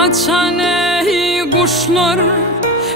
açan ey kuşlar,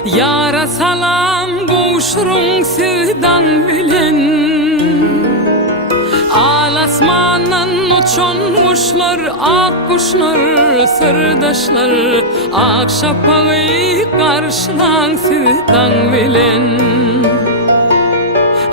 yara salam kuşurun sevdan bilen. Alasmandan uçan kuşlar, ak kuşlar, sırdaşlar, ak şapağı karşılan sevdan bilen.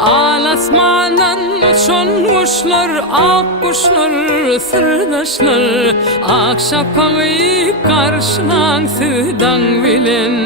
Alasmandan uçan kuşlar, ak kuşlar, sırdaşlar, ak şapağı karşılan sevdan bilen.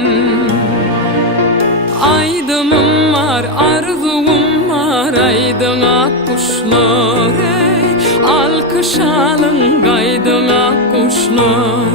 Aydımım var, arzum var, aydın ak kuşlar, ey alkış alın gaydın ak kuşlar.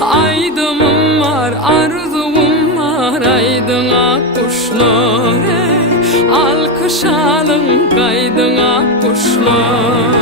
Aydımım var, arzum var, aydın ak kuşlar, ey alkış alın gaydın ak kuşlar.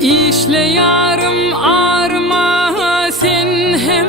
İşle yarım arma sen hem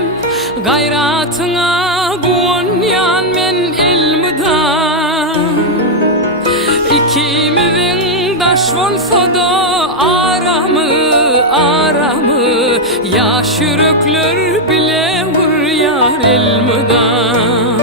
gayratına buğunyan men elmüdan. İkimizin daş olsa da aramı yaş yürekler bile vur yar elmüdan.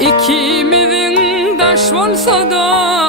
İkimizin daş olsa da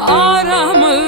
aramı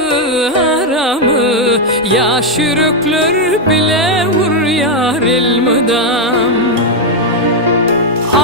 yaş yürekler bile vur yar elmüdan.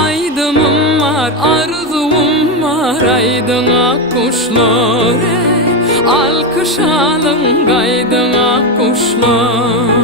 Aydımım var, arzum var, aydın ak kuşlar, ey alkış alın gaydın ak kuşlar.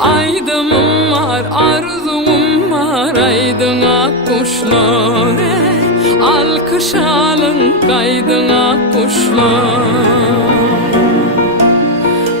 Aydımım var, arzum var, aydın ak kuşlar, ey alkış alın gaydın ak kuşlar.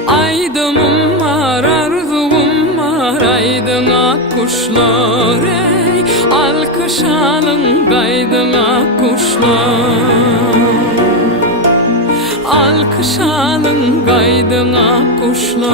Aydımım var, arzum var, aydın ak kuşlar, ey alkış alın gaydın ak kuşlar. Alkış alın gaydın ak kuşlar.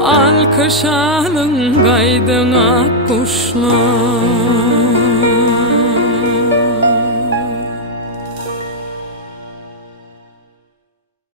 Alkış alın gaydın ak kuşlar.